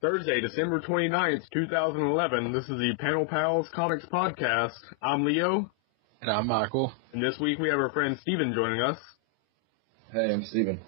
Thursday, December 29th, 2011. This is the Panel Pals Comics Podcast. I'm Leo. And I'm Michael. And this week we have our friend Steven joining us. Hey, I'm Steven.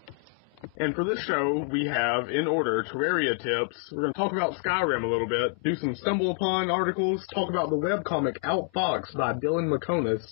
And for this show, we have, in order, Terraria tips. We're going to talk about Skyrim a little bit, do some StumbleUpon articles, talk about the webcomic Outfoxed by Dylan McConis,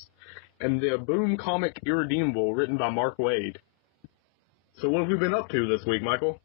and the boom comic Irredeemable, written by Mark Waid. So what have we been up to this week, Michael?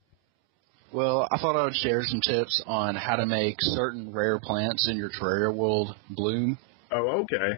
Well, I thought I would share some tips on how to make certain rare plants in your Terraria world bloom. Oh, okay.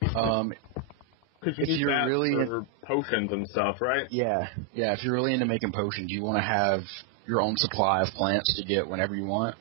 Because you need that really for potions and stuff, right? Yeah. If you're really into making potions, you want to have your own supply of plants to get whenever you want.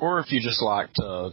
Or if you just like to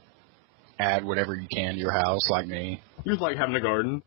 add whatever you can to your house, like me. You just like having a garden?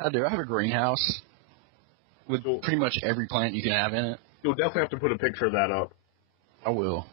I do. I have a greenhouse with pretty much every plant you can have in it. You'll definitely have to put a picture of that up. I will.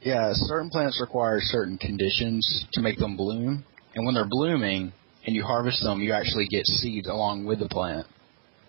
Yeah, certain plants require certain conditions to make them bloom. And when they're blooming and you harvest them, you actually get seeds along with the plant.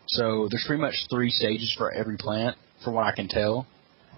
So there's pretty much 3 stages for every plant, from what I can tell.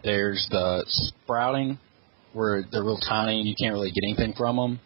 There's the sprouting, where they're real tiny and you can't really get anything from them.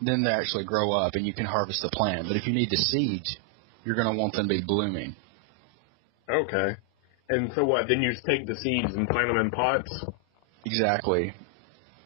Then they actually grow up and you can harvest the plant. But if you need the seeds, you're going to want them to be blooming. Okay. And so what, then you just take the seeds and plant them in pots? Exactly.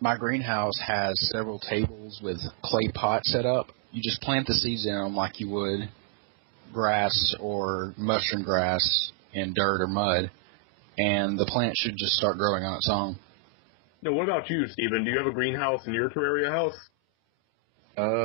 My greenhouse has several tables with clay pots set up. You just plant the seeds in them like you would grass or mushroom grass in dirt or mud, and the plant should just start growing on its own. Now, what about you, Stephen? Do you have a greenhouse in your Terraria house?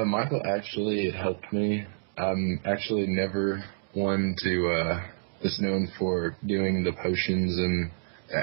Michael actually helped me. I'm actually never one to, is known for doing the potions and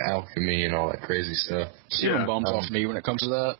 alchemy and all that crazy stuff. Steven bums off me when it comes to that.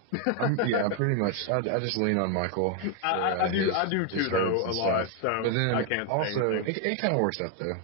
Pretty much. I just lean on Michael. For, I do too, though, a lot. So but then I can't also, it kind of works out, though.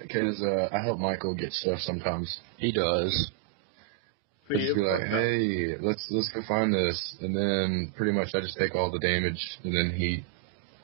Because I help Michael get stuff sometimes. He does. He'll just be like, hey, let's go find this. And then pretty much I just take all the damage, and then he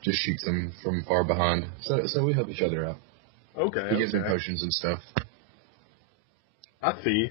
just shoots them from far behind. So we help each other out. Okay. He gives me potions and stuff. I see.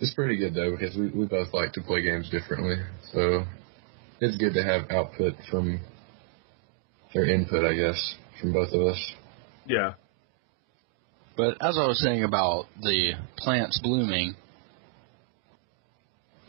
It's pretty good, though, because we both like to play games differently. So it's good to have output from their input, I guess, from both of us. Yeah. But as I was saying about the plants blooming,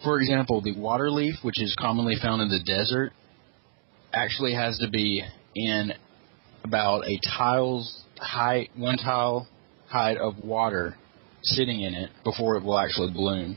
for example, the water leaf, which is commonly found in the desert, actually has to be in about a one tile height of water sitting in it before it will actually bloom.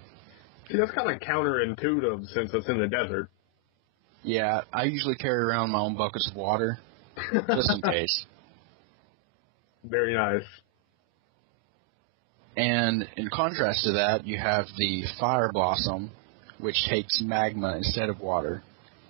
See, that's kind of counterintuitive since it's in the desert. Yeah, I usually carry around my own buckets of water, just in case. Very nice. And in contrast to that, you have the fire blossom, which takes magma instead of water,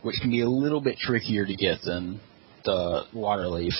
which can be a little bit trickier to get than the water leaf.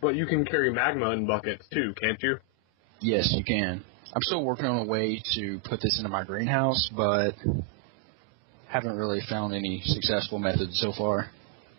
But you can carry magma in buckets too, can't you? Yes, you can. I'm still working on a way to put this into my greenhouse, but haven't really found any successful methods so far.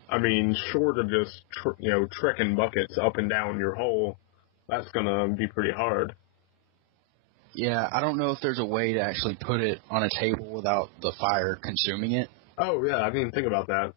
I mean, short of just trekking buckets up and down your hole, that's gonna be pretty hard. Yeah, I don't know if there's a way to actually put it on a table without the fire consuming it. Oh, yeah, I didn't even think about that.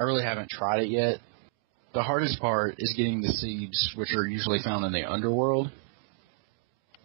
I really haven't tried it yet. The hardest part is getting the seeds, which are usually found in the underworld.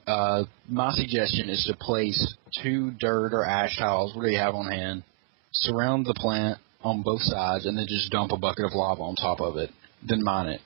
My suggestion is to place 2 dirt or ash tiles, whatever you have on hand, surround the plant on both sides, and then just dump a bucket of lava on top of it. Then mine it.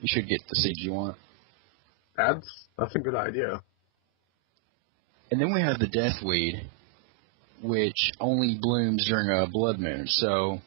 You should get the seeds you want. That's a good idea. And then we have the deathweed, which only blooms during a blood moon. So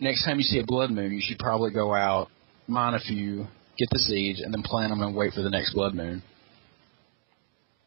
next time you see a blood moon, you should probably go out, mine a few, get the seeds, and then plant them and wait for the next blood moon.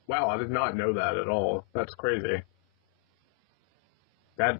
Wow, I did not know that at all. That's crazy. That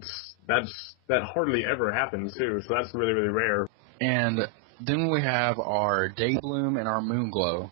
hardly ever happens too, so that's really, really rare. And then we have our day bloom and our moon glow.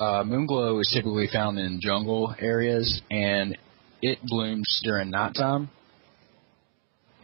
Moon glow is typically found in jungle areas, and it blooms during nighttime,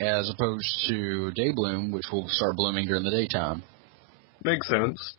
as opposed to day bloom, which will start blooming during the daytime. Makes sense.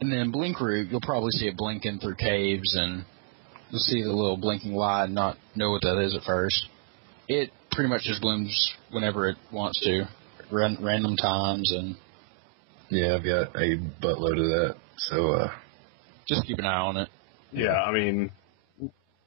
And then Blink Root, you'll probably see it blinking through caves, and you'll see the little blinking light and not know what that is at first. It pretty much just blooms whenever it wants to, random times, and... Yeah, I've got a buttload of that, so, just keep an eye on it. Yeah, I mean,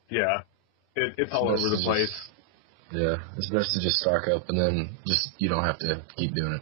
yeah, it's all over the place. Yeah, it's best to just stock up, and then you don't have to keep doing it,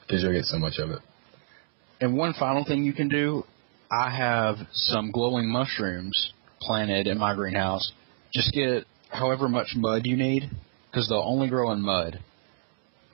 because you'll get so much of it. And one final thing you can do, I have some glowing mushrooms planted in my greenhouse. Just get however much mud you need, because they'll only grow in mud.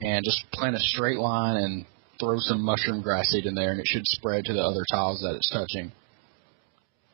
And just plant a straight line and throw some mushroom grass seed in there, and it should spread to the other tiles that it's touching.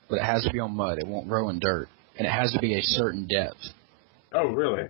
But it has to be on mud. It won't grow in dirt. And it has to be a certain depth. Oh, really?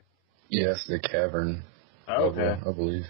Yes, the cavern. Okay. I believe.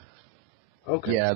Okay. Yeah,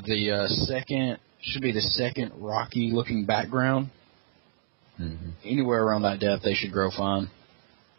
should be the second rocky-looking background. Mm-hmm. Anywhere around that depth, they should grow fine.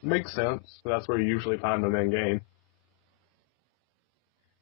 Makes sense. That's where you usually find them in game.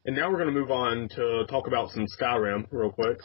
And now we're going to move on to talk about some Skyrim real quick.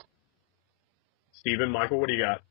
Steven, Michael, what do you got?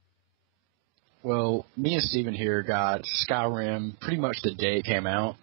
Well, me and Steven here got Skyrim pretty much the day it came out.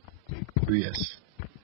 Oh, yes.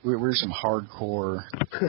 We're some hardcore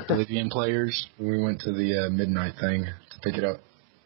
Oblivion players. We went to the midnight thing to pick it up.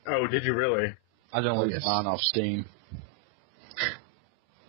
Oh, did you really? I don't like mine off Steam.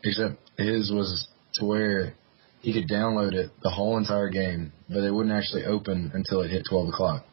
Except his was to where he could download it, the whole entire game, but it wouldn't actually open until it hit 12 o'clock.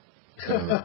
So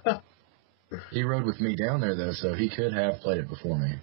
he rode with me down there, though, so he could have played it before me.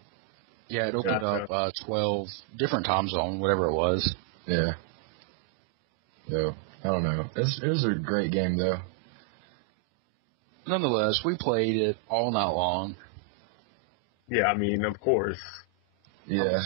Yeah, it opened up 12 different time zone, whatever it was. Yeah. So, I don't know. It was a great game, though. Nonetheless, we played it all night long. Yeah, I mean, of course. Yeah.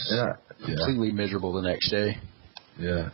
Completely miserable the next day. Yeah.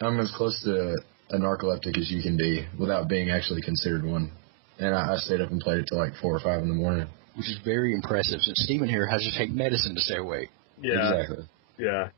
I'm as close to a narcoleptic as you can be without being actually considered one. And I stayed up and played it till like 4 or 5 in the morning. Which is very impressive, since Steven here has to take medicine to stay awake. Yeah. Exactly. Yeah.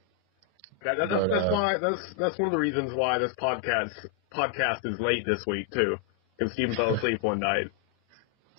That's one of the reasons why this podcast is late this week, too. Because Steven fell asleep one night.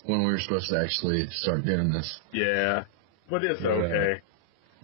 When we were supposed to actually start doing this. Yeah. But it's okay.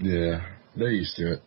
Yeah. They're used to it.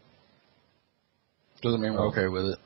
Doesn't mean we're okay with it.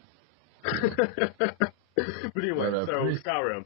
But anyway, Skyrim.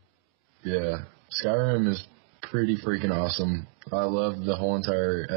Yeah. Skyrim is pretty freaking awesome. I love the whole entire,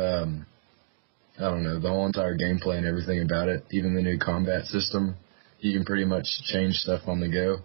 the whole entire gameplay and everything about it. Even the new combat system. You can pretty much change stuff on the go.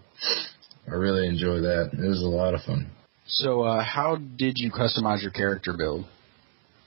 I really enjoy that. It was a lot of fun. So, how did you customize your character build?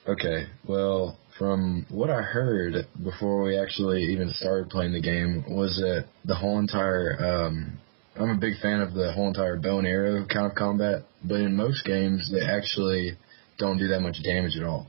Okay, well, from what I heard before we actually even started playing the game was that the whole entire, I'm a big fan of the whole entire bow and arrow kind of combat, but in most games they actually don't do that much damage at all.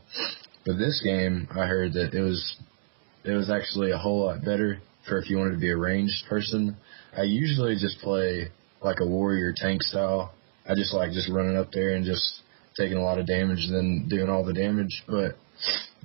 But this game, I heard that it was actually a whole lot better for if you wanted to be a ranged person. I usually just play like a warrior tank style. I just like running up there and just taking a lot of damage and then doing all the damage. But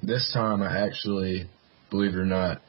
this time I actually, believe it or not,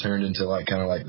turned into like kind of like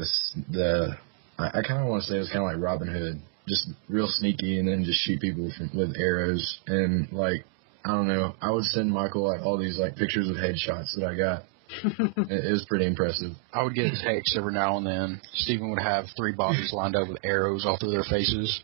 I kind of want to say it was kind of like Robin Hood, just real sneaky and then just shoot people with arrows. And like, I don't know, I would send Michael like all these like pictures of headshots that I got. It was pretty impressive. I would get a text every now and then. Steven would have 3 bodies lined up with arrows all through their faces.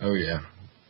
Oh, yeah.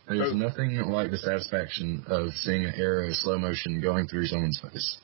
There's nothing like the satisfaction of seeing an arrow slow motion going through someone's face.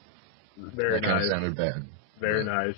Very nice. That kind of sounded bad. Very nice.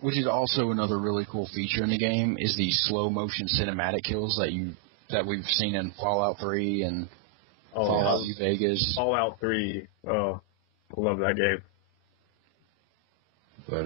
Which is also another really cool feature in the game, is the slow motion cinematic kills that we've seen in Fallout 3 and Fallout New Vegas. Fallout 3. Oh, I love that game. But,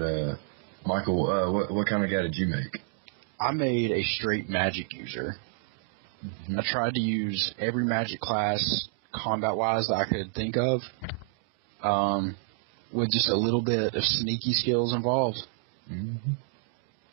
Michael, what kind of guy did you make? I made a straight magic user. Mm-hmm. I tried to use every magic class, combat-wise, that I could think of, with just a little bit of sneaky skills involved. Mm-hmm.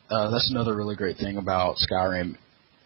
That's another really great thing about Skyrim.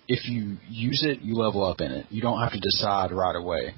If you use it, you level up in it. You don't have to decide right away.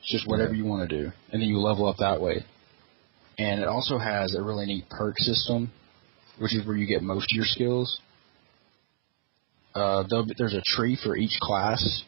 It's just whatever you want to do, and then you level up that way. And it also has a really neat perk system, which is where you get most of your skills. There's a tree for each class,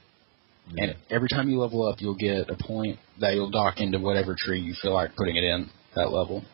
and every time you level up, you'll get a point that you'll dock into whatever tree you feel like putting it in. that level.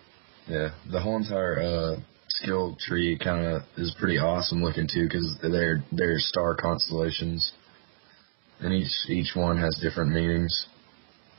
Yeah, the whole entire skill tree kind of is pretty awesome looking too, because they're star constellations, and each one has different meanings.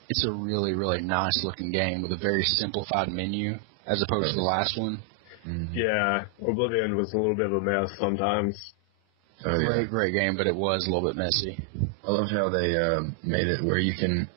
It's a really, really nice looking game with a very simplified menu as opposed to the last one. Mm-hmm. Yeah, Oblivion was a little bit of a mess sometimes. Oh, yeah. Great game, but it was a little bit messy. I loved how they made it where you can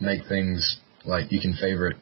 make things like you can favorite,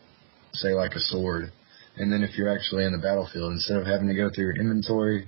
say, like a sword, and then if you're actually in the battlefield, instead of having to go through your inventory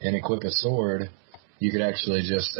and equip a sword, you could actually just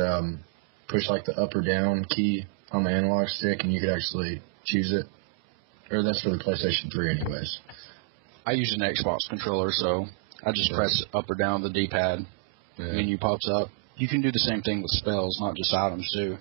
push like the up or down key on the analog stick, and you could actually choose it. Or that's for the PlayStation 3 anyways. I use an Xbox controller, so I just press up or down the D-pad. Yeah. Menu pops up. You can do the same thing with spells, not just items, too.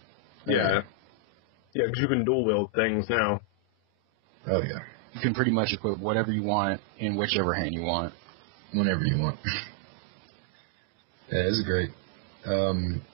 Yeah. Yeah, because you can dual wield things now. Oh, yeah. You can pretty much equip whatever you want in whichever hand you want. Whenever you want. Yeah, it's great.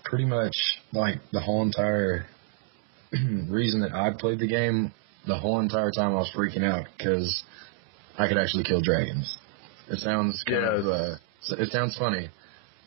Pretty much, like, the whole entire reason that I played the game, the whole entire time I was freaking out, because I could actually kill dragons. It sounds it sounds funny,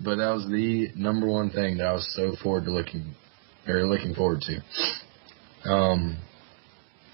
but that was the number one thing that I was so looking forward to.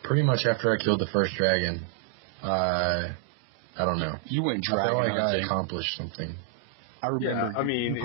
Pretty much after I killed the first dragon, I don't know. You went dragon I felt like I hunting. accomplished something. I remember. Yeah, I mean,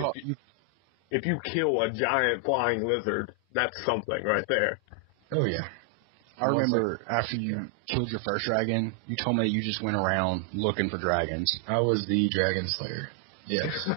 if you kill a giant flying lizard, that's something right there. Oh, yeah. I remember after you killed your first dragon, you told me that you just went around looking for dragons. I was the dragon slayer. Yes.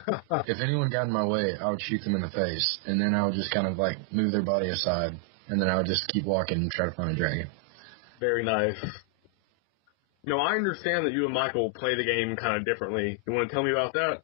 If anyone got in my way, I would shoot them in the face, and then I would just kind of like move their body aside, and then I would just keep walking and try to find a dragon. Very nice. No, I understand that you and Michael play the game kind of differently. You want to tell me about that?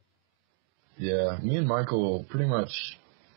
Yeah, me and Michael, pretty much,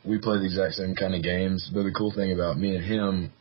we play the exact same kind of games, but the cool thing about me and him,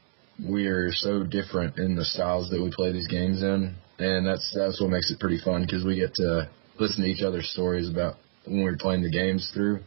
we're so different in the styles that we play these games in, and that's what makes it pretty fun, because we get to listen to each other's stories about when we're playing the games through.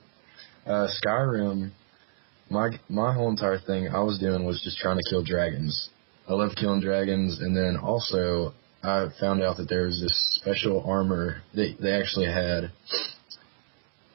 Skyrim, my whole entire thing I was doing was just trying to kill dragons. I love killing dragons, and then also I found out that there was this special armor that they actually had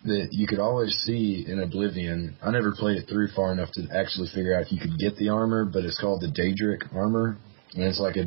that you could always see in Oblivion. I never played it through far enough to actually figure out if you could get the armor, but it's called the Daedric armor, and it's like a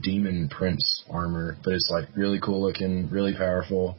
demon prince armor, but it's like really cool looking, really powerful.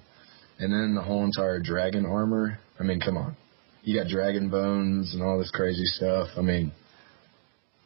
And then the whole entire dragon armor, I mean, come on. You got dragon bones and all this crazy stuff. I mean,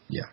yeah.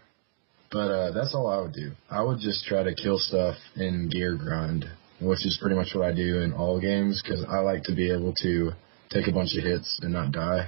But that's all I would do. I would just try to kill stuff and gear grind, which is pretty much what I do in all games, because I like to be able to take a bunch of hits and not die.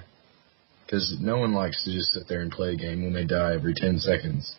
Because no one likes to just sit there and play a game when they die every 10 seconds.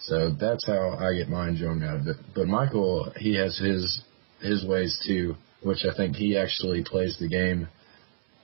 So that's how I get my enjoyment out of it. But Michael, he has his ways too, which I think he actually plays the game.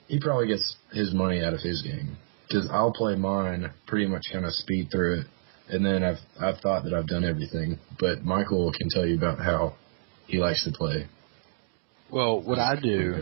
He probably gets his money out of his game, because I'll play mine pretty much kind of speed through it, and then I've thought that I've done everything. But Michael can tell you about how he likes to play. Well, what I do,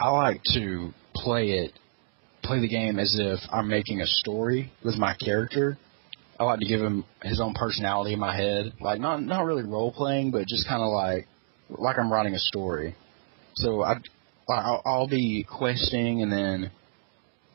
I like to play the game as if I'm making a story with my character. I like to give him his own personality in my head, like not really role playing, but just kind of like I'm writing a story. So I'll be questing, and then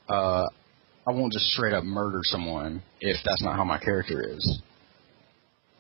I won't just straight up murder someone if that's not how my character is.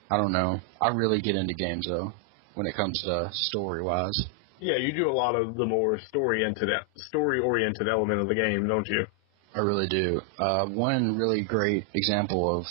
I don't know. I really get into games though when it comes to story wise. Yeah, you do a lot of the more story-oriented element of the game, don't you? I really do. One really great example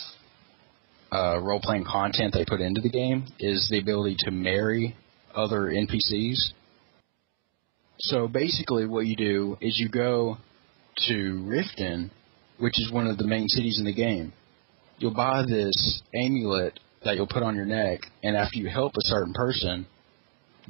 of role-playing content they put into the game is the ability to marry other NPCs. So basically what you do is you go to Riften, which is one of the main cities in the game. You'll buy this amulet that you'll put on your neck, and after you help a certain person,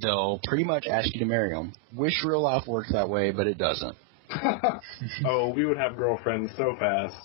they'll pretty much ask you to marry them. Wish real life worked that way, but it doesn't. Oh, we would have girlfriends so fast.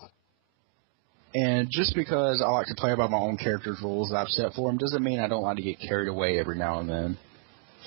And just because I like to play by my own character's rules that I've set for them doesn't mean I don't like to get carried away every now and then.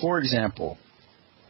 For example,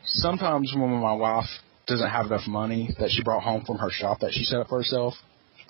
sometimes when my wife doesn't have enough money that she brought home from her shop that she set up for herself,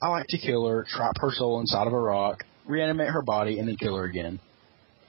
I like to kill her, trap her soul inside of a rock, reanimate her body, and then kill her again.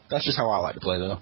That's just how I like to play, though.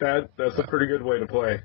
That's a pretty good way to play.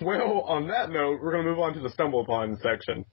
Well, on that note, we're going to move on to the StumbleUpon section.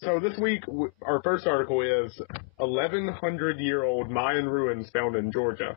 So this week, our first article is 1,100-year-old Mayan ruins found in Georgia.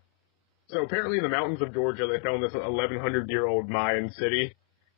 So apparently in the mountains of Georgia, they found this 1,100-year-old Mayan city.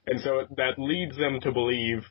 And so that leads them to believe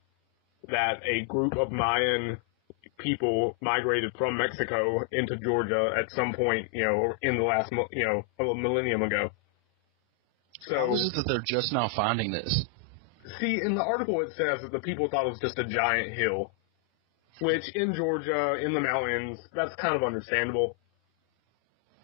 that a group of Mayan people migrated from Mexico into Georgia at some point, in the last, a millennium ago. So, how is it that they're just now finding this? See, in the article it says that the people thought it was just a giant hill, which in Georgia, in the mountains, that's kind of understandable.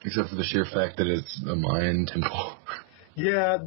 Except for the sheer fact that it's a Mayan temple. Yeah,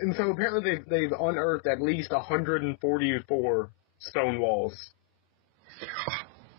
and so apparently they've unearthed at least 144 stone walls.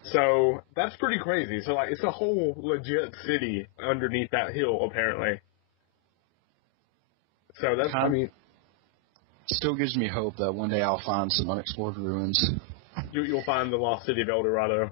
So that's pretty crazy. So it's a whole legit city underneath that hill, apparently. So that's, still gives me hope that one day I'll find some unexplored ruins. You'll find the lost city of El Dorado.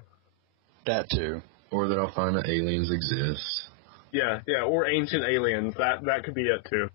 That too. Or that I'll find that aliens exist. Yeah, or ancient aliens. That could be it too.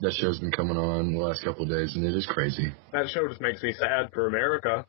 That show's been coming on the last couple of days, and it is crazy. That show just makes me sad for America.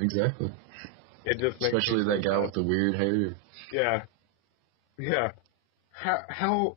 Exactly. It just makes especially that guy with the weird hair. Yeah. How?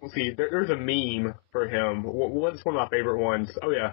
Let's see. There's a meme for him. What's one of my favorite ones? Oh yeah.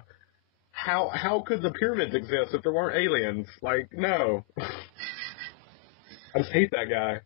How could the pyramids exist if there weren't aliens? Like, no. I just hate that guy.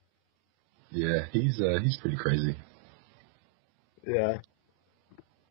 Yeah, he's pretty crazy. Yeah.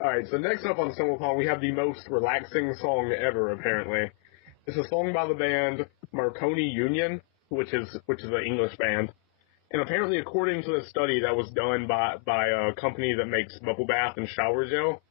Alright, so next up on StumbleUpon, we have the most relaxing song ever, apparently. It's a song by the band Marconi Union, which is an English band. And apparently, according to the study that was done by a company that makes bubble bath and shower gel,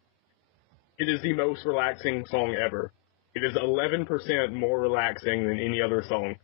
it is the most relaxing song ever. It is 11% more relaxing than any other song.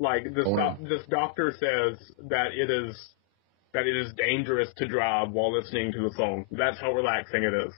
Like, this doctor says that it is dangerous to drive while listening to the song. That's how relaxing it is.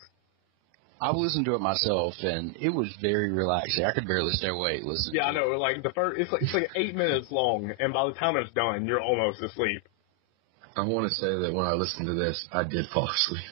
I've listened to it myself, and it was very relaxing. I could barely stay awake listening. Yeah, I know. Like it's like 8 minutes long, and by the time it's done, you're almost asleep. I want to say that when I listened to this, I did fall asleep.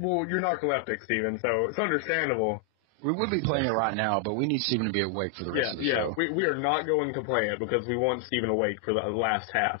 Well, you're narcoleptic, Steven, so it's understandable. We would be playing it right now, but we need Steven to be awake for the rest of the show. Yeah, we are not going to play it because we want Steven awake for the last half.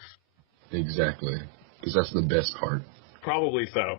Exactly, because that's the best part. Probably so.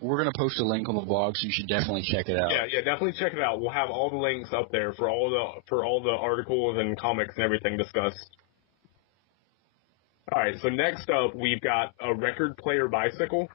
We're going to post a link on the blog, so you should definitely check it out. Yeah, definitely check it out. We'll have all the links up there for all the articles and comics and everything discussed. All right, so next up we've got a record player bicycle.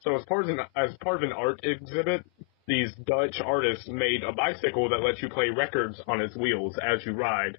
So as part of an art exhibit, these Dutch artists made a bicycle that lets you play records on its wheels as you ride.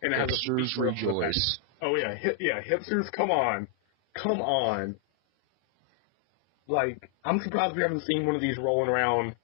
And it has hipsters rejoice. Oh yeah, hipsters, come on. Like, I'm surprised we haven't seen one of these rolling around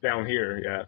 down here yet.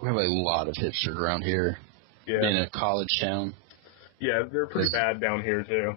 We have a lot of hipsters around here. Yeah. In a college town. Yeah, they're pretty bad down here, too.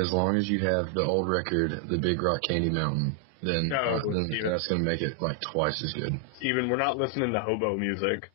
As long as you have the old record, the Big Rock Candy Mountain, then that's going to make it like twice as good. Steven, we're not listening to hobo music.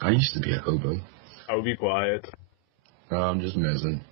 I used to be a hobo. Oh, be quiet. I'm just mezzing.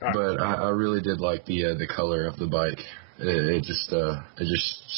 Right. But I really did like the color of the bike. It just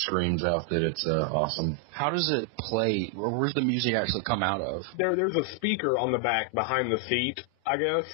screams out that it's awesome. How does it play? Or where's the music actually come out of? There's a speaker on the back behind the seat, I guess.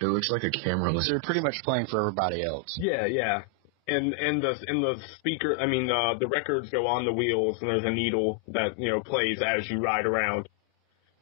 It looks like a camera. So they're pretty much playing for everybody else. Yeah. And the speaker, the records go on the wheels, and there's a needle that plays as you ride around.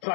So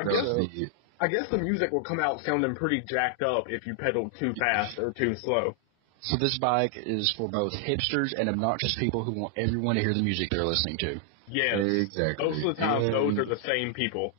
I guess the music will come out sounding pretty jacked up if you pedal too fast or too slow. So this bike is for both hipsters and obnoxious people who want everyone to hear the music they're listening to. Yes. Exactly. Most of the time, those are the same people.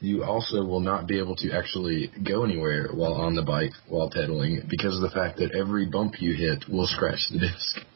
You also will not be able to actually go anywhere while on the bike, while pedaling, because of the fact that every bump you hit will scratch the disc.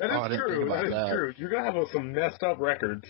That is true. That is true. You're going to have some messed up records.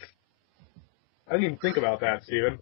I didn't even think about that, Steven.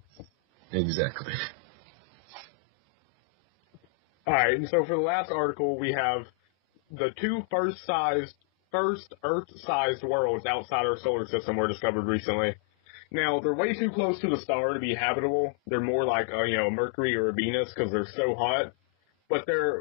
Exactly. All right, and so for the last article, we have the two first Earth-sized worlds outside our solar system were discovered recently. Now, they're way too close to the star to be habitable. They're more like, Mercury or a Venus because they're so hot.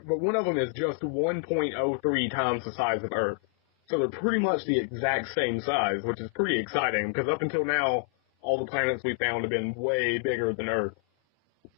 but one of them is just 1.03 times the size of Earth. So they're pretty much the exact same size, which is pretty exciting, because up until now, all the planets we found have been way bigger than Earth.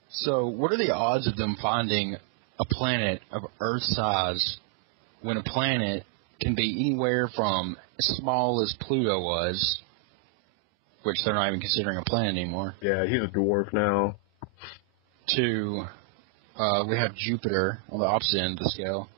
So what are the odds of them finding a planet of Earth size when a planet can be anywhere from as small as Pluto was, which they're not even considering a planet anymore? Yeah, he's a dwarf now. To, we have Jupiter on the opposite end of the scale.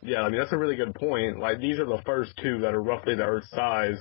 Yeah, I mean, that's a really good point. Like, these are the first two that are roughly the Earth's size,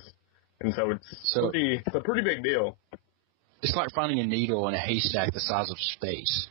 and so it's a pretty big deal. It's like finding a needle in a haystack the size of space.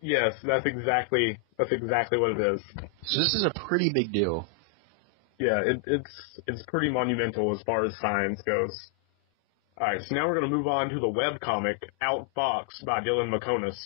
Yes, that's exactly what it is. So this is a pretty big deal. Yeah, it's pretty monumental as far as science goes. Alright, so now we're going to move on to the webcomic, Outfoxed by Dylan McComas.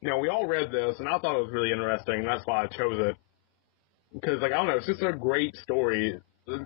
Now, we all read this, and I thought it was really interesting, and that's why I chose it. Because, like, I don't know, it's just a great story.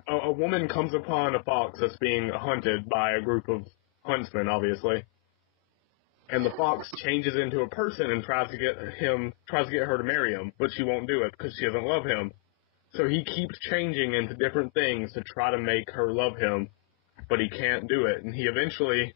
A woman comes upon a fox that's being hunted by a group of huntsmen, obviously. And the fox changes into a person and tries to get her to marry him, but she won't do it because she doesn't love him. So he keeps changing into different things to try to make her love him, but he can't do it. And he eventually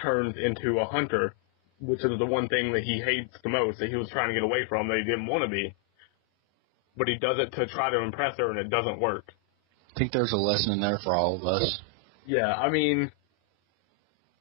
turns into a hunter, which is the one thing that he hates the most, that he was trying to get away from, that he didn't want to be. But he does it to try to impress her, and it doesn't work. I think there's a lesson in there for all of us. Yeah, I mean,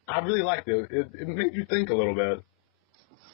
I really liked it. It made you think a little bit.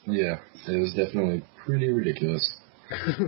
Yeah, it was definitely pretty ridiculous.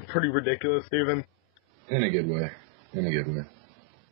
Pretty ridiculous, Steven? In a good way.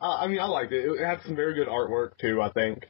I mean, I liked it. It had some very good artwork, too, I think.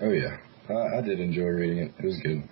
Oh, yeah. I did enjoy reading it. It was good.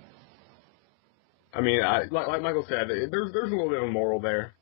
I mean, like Michael said, there's a little bit of a moral there.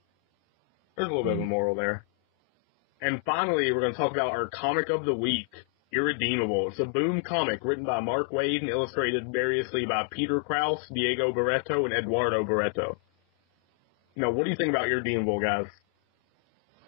And finally, we're going to talk about our comic of the week, Irredeemable. It's a Boom comic written by Mark Waid and illustrated variously by Peter Krause, Diego Barreto, and Eduardo Barreto. Now, what do you think about Irredeemable, guys?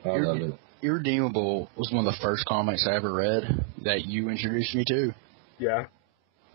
I love it. Irredeemable was one of the first comics I ever read that you introduced me to. Yeah.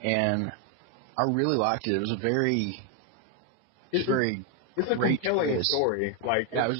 And I really liked it. It was a very... It's a compelling story. Like, yeah,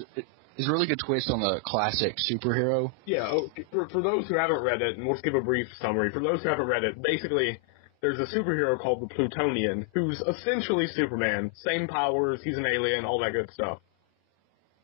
it's a really good twist on the classic superhero. Yeah, for those who haven't read it, and we'll give a brief summary. For those who haven't read it, basically, there's a superhero called the Plutonian, who's essentially Superman. Same powers, he's an alien, all that good stuff.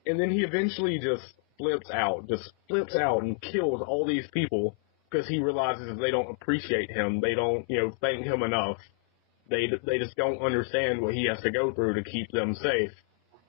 And then he eventually just flips out and kills all these people because he realizes that they don't appreciate him. They don't, thank him enough. They just don't understand what he has to go through to keep them safe.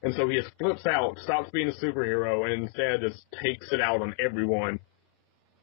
And so he just flips out, stops being a superhero, and instead just takes it out on everyone.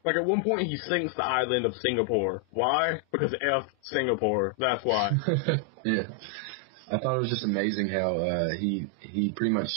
Like, at one point, he sinks the island of Singapore. Why? Because F Singapore. That's why. Yeah. I thought it was just amazing how he pretty much,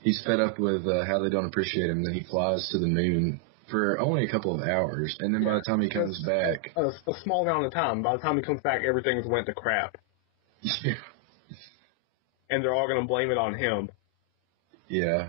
he's fed up with how they don't appreciate him. Then he flies to the moon for only a couple of hours. And then by the time he comes back... A small amount of time. By the time he comes back, everything's went to crap. Yeah. And they're all going to blame it on him. Yeah,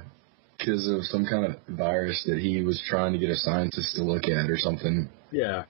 because of some kind of virus that he was trying to get a scientist to look at or something. Yeah.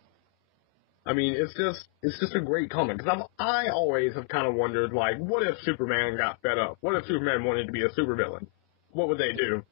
I mean, it's just a great comic. Because I always have kind of wondered, like, what if Superman got fed up? What if Superman wanted to be a supervillain? What would they do?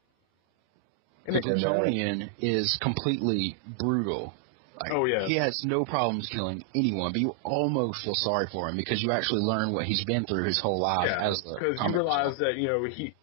And the Plutonian is completely brutal. Like, oh, yeah. He has no problems killing anyone, but you almost feel sorry for him because you actually learn what he's been through his whole life as the because you realize that, he...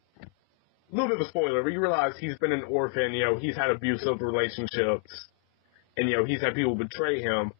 A little bit of a spoiler, but you realize he's been an orphan, he's had abusive relationships, and, he's had people betray him,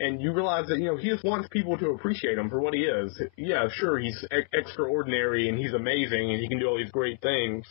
and you realize that, he just wants people to appreciate him for what he is. Yeah, sure, he's extraordinary, and he's amazing, and he can do all these great things,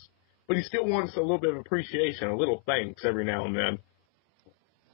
but he still wants a little bit of appreciation, a little thanks every now and then.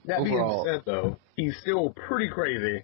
That being said, though, he's still pretty crazy.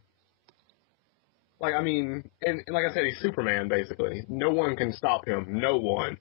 Like, I mean, and like I said, he's Superman, basically. No one can stop him. No one.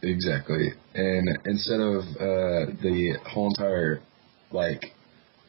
Exactly. And instead of the whole entire,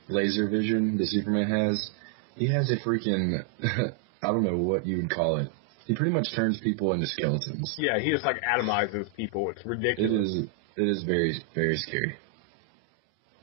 laser vision that Superman has, he has a freaking, I don't know what you would call it. He pretty much turns people into skeletons. Yeah, he just, atomizes people. It's ridiculous. It is very, very scary.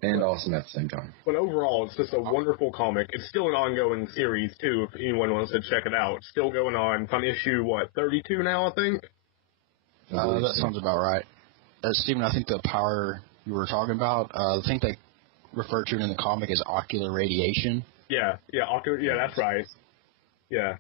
And awesome at the same time. But overall, it's just a wonderful comic. It's still an ongoing series, too, if anyone wants to check it out. It's still going on. It's on issue, 32 now, I think? That sounds about right. Stephen, I think the power you were talking about, I think they refer to it in the comic as ocular radiation. Yeah, that's right. Yeah.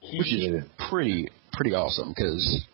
Which is pretty awesome, because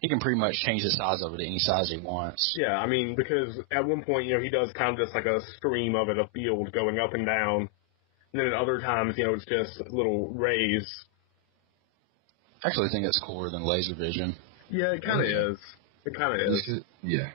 he can pretty much change the size of it any size he wants. Yeah, I mean, because at one point, he does kind of just like a stream of it, a field going up and down. And then at other times, it's just little rays. I actually think it's cooler than laser vision. Yeah, it kind of is. It kind of is. Yeah.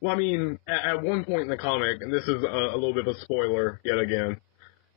Well, I mean, at one point in the comic, and this is a little bit of a spoiler yet again,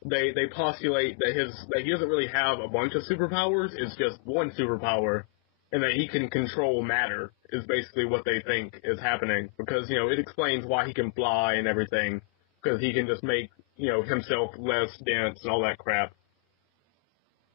they postulate that he doesn't really have a bunch of superpowers. It's just one superpower, and that he can control matter is basically what they think is happening. Because it explains why he can fly and everything, because he can just make himself less dense and all that crap.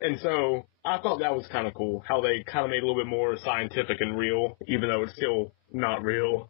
And so I thought that was kind of cool, how they kind of made it a little bit more scientific and real, even though it's still not real.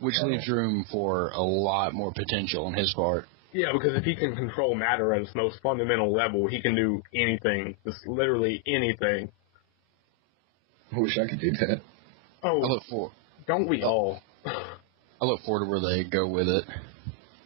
Which leaves room for a lot more potential on his part. Yeah, because if he can control matter at its most fundamental level, he can do anything. Just literally anything. I wish I could do that. Oh, don't we all? I look forward to where they go with it.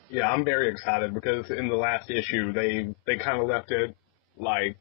Yeah, I'm very excited, because in the last issue, they kind of left it like...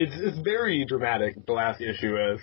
It's very dramatic, the last issue is.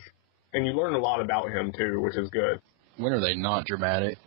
And you learn a lot about him, too, which is good. When are they not dramatic?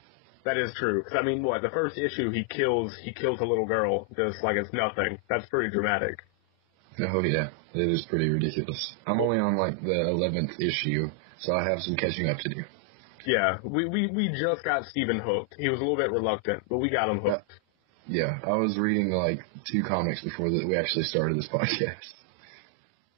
That is true. Because, I mean, the first issue, he kills a little girl, just like it's nothing. That's pretty dramatic. Oh, yeah. It is pretty ridiculous. I'm only on, the 11th issue, so I have some catching up to do. Yeah, we just got Stephen hooked. He was a little bit reluctant, but we got him hooked. Yeah, I was reading, 2 comics before we actually started this podcast.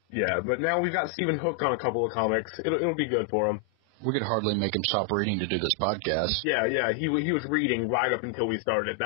Yeah, but now we've got Stephen hooked on a couple of comics. It'll be good for him. We could hardly make him stop reading to do this podcast. Yeah, he was reading right up until we started.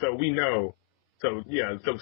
So we know. So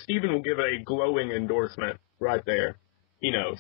Stephen will give it a glowing endorsement right there. He knows.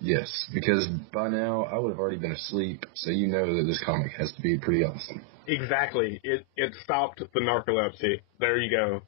Yes, because by now I would have already been asleep, so you know that this comic has to be pretty awesome. Exactly. It stopped the narcolepsy. There you go.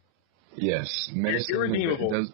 Yes. Irredeemable.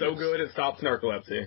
So good it stops narcolepsy.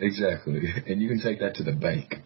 Exactly. And you can take that to the bank.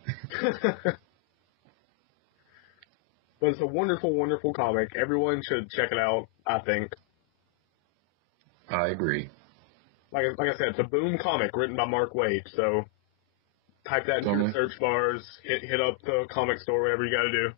But it's a wonderful, wonderful comic. Everyone should check it out, I think. I agree. Like I said, it's a boom comic written by Mark Waid, so type that into your search bars, hit up the comic store, whatever you gotta do.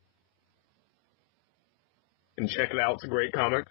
And check it out. It's a great comic.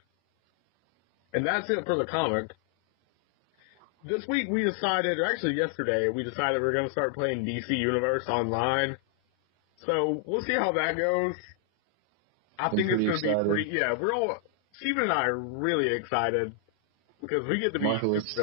And that's it for the comic. This week we decided, or actually yesterday, we decided we're going to start playing DC Universe online. So we'll see how that goes. I think it's going to be pretty, Steven and I are really excited because we get to be villains.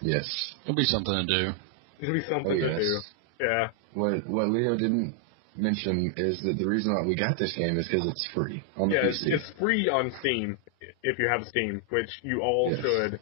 Yes. It'll be something to do. It'll be something to do. Yeah. What Leo didn't mention is that the reason why we got this game is because it's free on the PC. It's free on Steam if you have Steam, which you all should.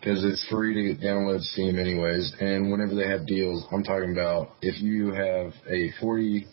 Because it's free to download Steam anyways, and whenever they have deals, I'm talking about if you have a $40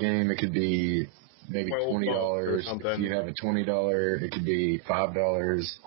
game, it could be maybe $20. If you have a $20, it could be $5.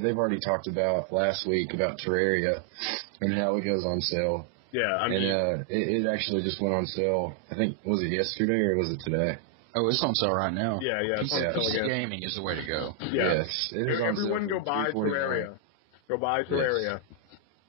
They've already talked about last week about Terraria and how it goes on sale. Yeah, it actually just went on sale. I think, was it yesterday or was it today? Oh, it's on sale right now. Yeah, it's on sale again. Gaming is the way to go. Yeah. Yes, it is Everyone go buy Terraria. Go buy Terraria.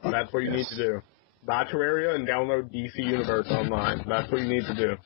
Yes. That's what you need to do. Buy Terraria and download DC Universe online. That's what you need to do.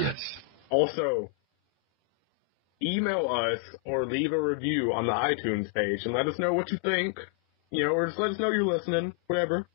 Yes. Also, email us or leave a review on the iTunes page and let us know what you think. Or just let us know you're listening. Whatever.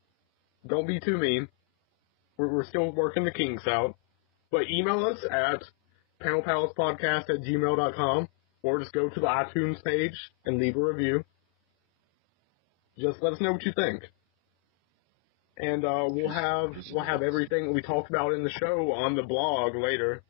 Don't be too mean. We're still working the kinks out. But email us at panelpalacepodcast@gmail.com, or just go to the iTunes page and leave a review. Just let us know what you think. And we'll have everything we talked about in the show on the blog later,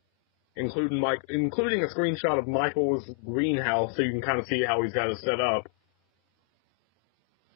including a screenshot of Michael's greenhouse so you can kind of see how he's got it set up.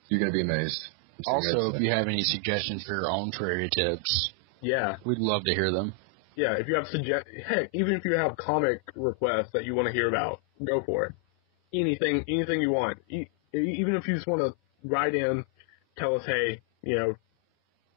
You're going to be amazed. Also, if you have any suggestions for your own Terraria tips, we'd love to hear them. Yeah, if you have even if you have comic requests that you want to hear about, go for it. Anything you want. Even if you just want to write in, tell us, hey,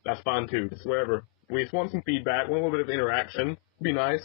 that's fine too. Just whatever We just want some feedback, want a little bit of interaction. Be nice.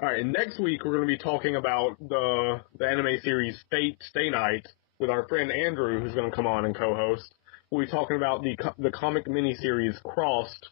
Alright, and next week we're going to be talking about the anime series Fate Stay Night with our friend Andrew, who's going to come on and co-host. We'll be talking about the comic miniseries Crossed,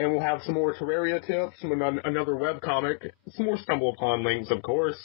and we'll have some more Terraria tips, another webcomic, some more StumbleUpon links, of course.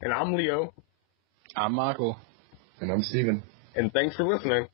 And I'm Leo. I'm Michael. And I'm Steven. And thanks for listening.